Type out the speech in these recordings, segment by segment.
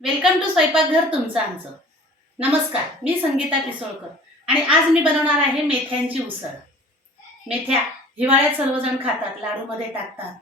Welcome to स्वयंपाकघर तुमचं आमचं. नमस्कार, मी संगीता किसोळकर आणि आज मी बनवणार आहे मेथ्यांची उसळ. मेथ्या हिवाळ्यात सर्वजण खातात, लाडूमध्ये टाकतात.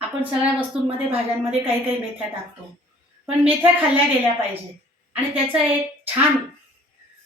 आपण सगळ्या वस्तूंमध्ये, भाज्यांमध्ये काही काही मेथ्या टाकतो, पण मेथ्या खाल्ल्या गेल्या पाहिजे आणि त्याचा एक छान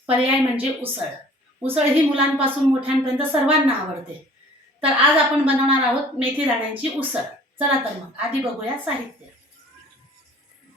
पर्याय म्हणजे उसळ. उसळ ही मुलांपासून मोठ्यांपर्यंत सर्वांना आवडते. तर आज आपण बनवणार आहोत मेथी दाण्यांची उसळ. चला तर मग आधी बघूया साहित्य.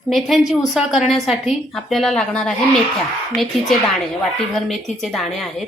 मेथ्यांची उसळ करण्यासाठी आपल्याला लागणार आहे मेथ्या. मेथीचे दाणे, वाटीभर मेथीचे दाणे आहेत.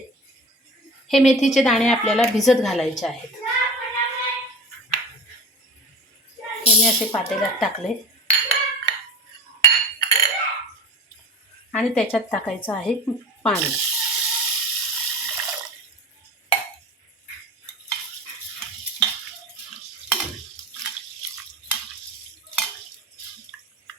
हे मेथीचे दाणे आपल्याला भिजत घालायचे आहेत. हे मी असे पातेल्यात टाकले आणि त्याच्यात टाकायचं आहे पाणी.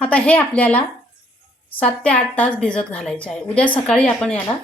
आता हे आपल्याला 7 ते 8 तास भिजत घालायचे आहे. उद्या सकाळी आपण याला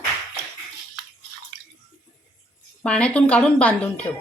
पाण्यातून काढून बांधून ठेवू.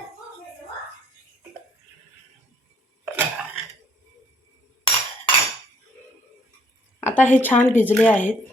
आता हे छान भिजले आहेत,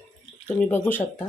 तुम्ही बघू शकता.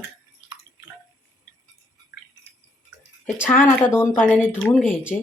हे छान आता 2 पाण्याने धुवून घ्यायचे,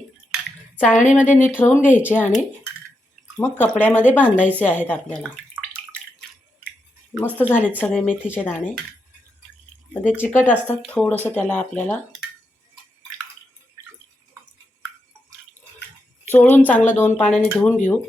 चाळणीमध्ये निथरवून घ्यायचे आणि मग कपड्यामध्ये बांधायचे आहेत आपल्याला. मस्त झालेत सगळे मेथीचे दाणे. मध्ये चिकट असतात, थोडंसं त्याला आपल्याला चोळून चांगलं 2 पाण्याने धुवून घेऊ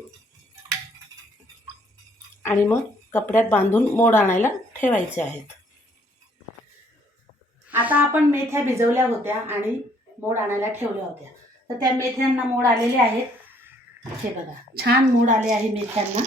आणि मग कपड्यात बांधून मोड आणायला ठेवायचे आहेत. आता आपण मेथ्या भिजवल्या होत्या आणि मोड आणायला ठेवल्या होत्या, तर त्या मेथ्यांना मोड आलेले आहेत. हे बघा, छान मोड आले आहे मेथ्यांना.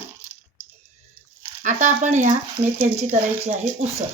आता आपण या मेथ्यांची करायची आहे उसळ.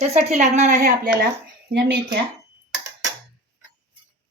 त्यासाठी लागणार आहे आपल्याला या मेथ्या,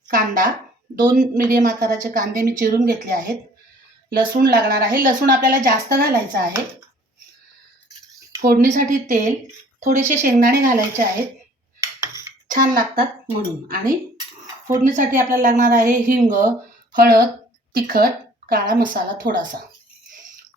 कांदा, 2 मीडियम आकाराचे कांदे मी चिरून घेतले आहेत. लसूण लागणार आहे. लसूण आपल्याला जास्त घालायचं आहे. फोडणीसाठी तेल, थोडेसे शेंगदाणे घालायचे आहेत, छान लागतात म्हणून. आणि फोडणीसाठी आपल्याला लागणार आहे हिंग, हळद, तिखट, काळा मसाला थोडासा.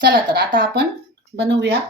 चला तर आता आपण बनवूया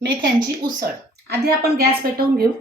मेथ्यांची उसळ. आधी आपण गॅस पेटवून घेऊ.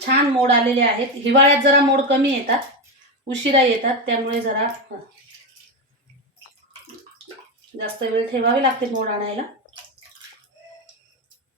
छान मोड आलेले आहेत. हिवाळ्यात जरा मोड कमी येतात, उशिरा येतात, त्यामुळे जरा जास्त वेळ ठेवावे लागते मोड आणायला.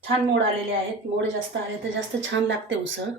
छान मोड आलेले आहेत. मोड जास्त आले तर जास्त छान लागते उसळ.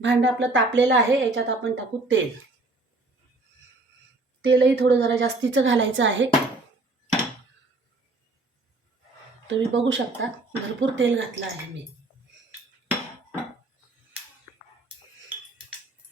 भांडं आपलं तापलेलं आहे, याच्यात आपण टाकू तेल. तेलही थोडं जरा जास्तीचं घालायचं आहे. तुम्ही बघू शकता, भरपूर तेल घातलं आहे मी.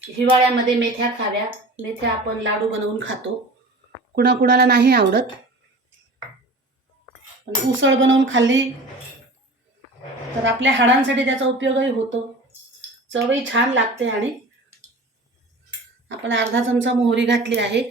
हिवाळ्यामध्ये मेथ्या खाव्या. मेथ्या आपण लाडू बनवून खातो, कुणाकुणाला नाही आवडत, पण उसळ बनवून खाल्ली तर आपल्या हाडांसाठी त्याचा उपयोगही होतो. चवही छान लागते. आणि आपण अर्धा चमचा मोहरी घातली आहे.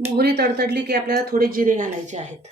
मोहरी तडतडली की आपल्याला थोडे जिरे घालायचे आहेत.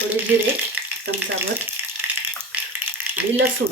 थोडे जिरे, चमचाभर, आणि लसूण.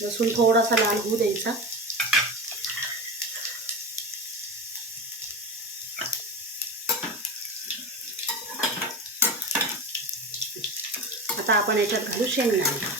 लसूण थोडासा लाल होऊ द्यायचा. आता आपण याच्यात घालू शेंगदाणे.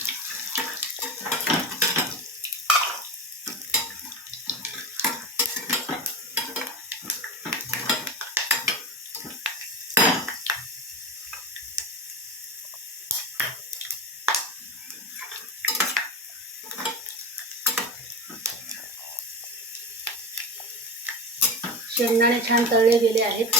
शेंगदाणे छान तळले गेले आहेत.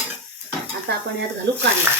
आता आपण यात घालू कांदा.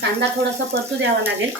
कांदा थोडासा परतू द्यावा लागेल.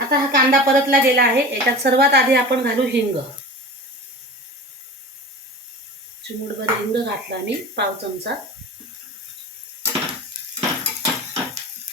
आता हा कांदा परतला गेला आहे. याच्यात सर्वात आधी आपण घालू हिंग. चिमूटभर हिंग घातला मी, पाव चमचा.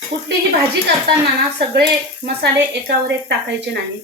कुठलीही भाजी करताना ना सगळे मसाले एकावर एक टाकायचे नाही.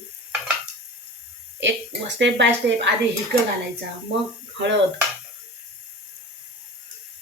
एक स्टेप बाय स्टेप आधी हिंग घालायचा, मग हळद.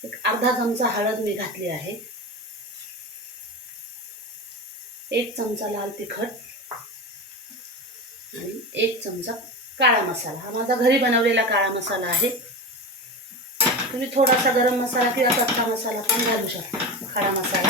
एक अर्धा चमचा हळद मी घातली आहे. 1 चमचा लाल तिखट आणि 1 चमचा काळा मसाला. हा माझा घरी बनवलेला काळा मसाला आहे. तुम्ही थोडासा गरम मसाला किंवा कच्चा मसाला पण घालू शकता. खडा मसाला.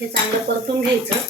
हे चांगलं परतून घ्यायचं.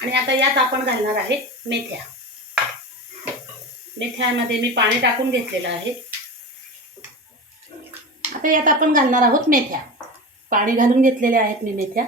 आणि आता यात आपण घालणार आहे मेथ्या. मेथ्यामध्ये मी पाणी टाकून घेतलेलं आहे. आता यात आपण घालणार आहोत मेथ्या. पाणी घालून घेतलेले आहेत मी मेथ्या.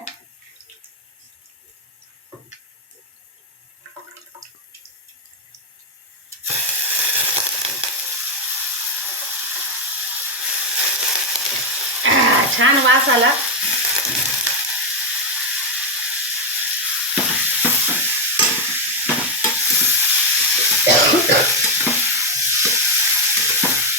छान वास आला.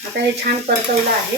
आता हे छान परतवलं आहे.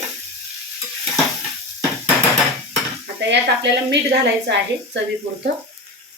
आता यात आपल्याला मीठ घालायचं आहे चवीपुरतं.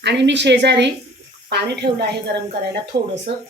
आणि मी शेजारी पाणी ठेवलं आहे गरम करायला. थोडंसं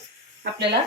आपल्याला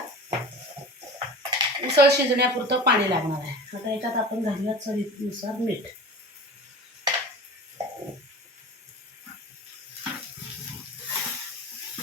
उसळ शिजण्यापुरतं पाणी लागणार आहे. आता याच्यात आपण घालूया चवीनुसार मीठ.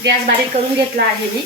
गॅस बारीक करून घेतला आहे मी.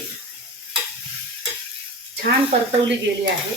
छान परतवली गेली आहे.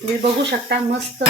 तुम्ही बघू शकता मस्त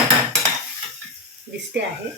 दिसते आहे.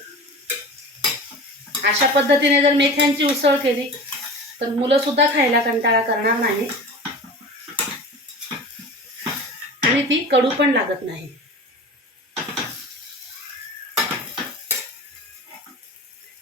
अशा पद्धतीने जर मेथ्यांची उसळ केली तर मुलं सुद्धा खायला कंटाळा करणार नाही आणि ती कडू पण लागत नाही.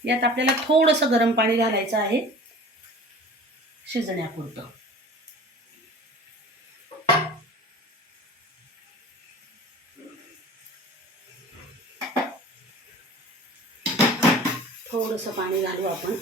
यात आपल्याला थोडंसं गरम पाणी घालायचं आहे शिजण्यापुरतं. थोडंसं पाणी घालू आपण.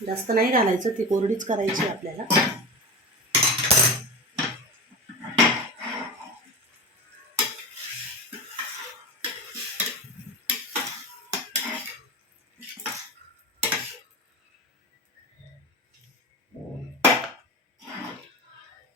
जास्त नाही घालायचं, ती कोरडीच करायची आपल्याला.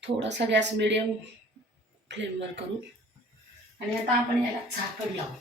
थोडासा गॅस मिडियम फ्लेमवर करू आणि आता आपण याला झाकण लावू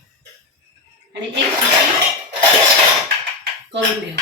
आणि एक करून घेऊ.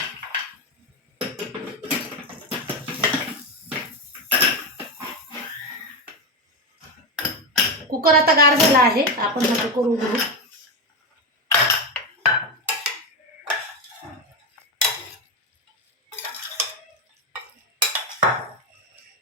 कुकर आता गार झाला आहे. आपण हा करून घेऊ.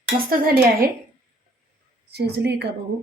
मस्त झाली आहे. शिजली का बघू.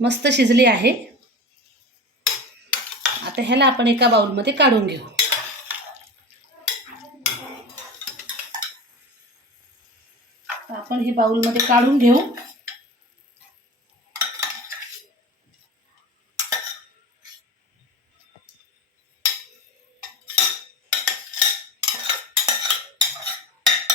मस्त शिजली आहे. आता ह्याला आपण एका बाउलमध्ये काढून घेऊ. आपण ही बाउलमध्ये काढून घेऊ.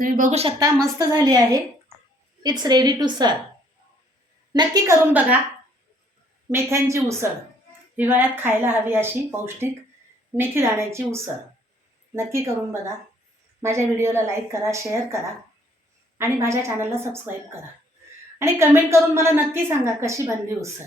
तुम्ही बघू शकता मस्त झाली आहे. It's ready to serve. नक्की करून बघा मेथ्यांची उसळ. हिवाळ्यात खायला हवी अशी पौष्टिक मेथी दाण्याची उसळ. नक्की करून बघा. माझ्या व्हिडिओला लाईक करा, शेअर करा आणि माझ्या चॅनलला सबस्क्राईब करा. आणि कमेंट करून मला नक्की सांगा कशी बनली उसळ.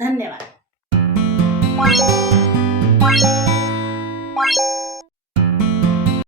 धन्यवाद.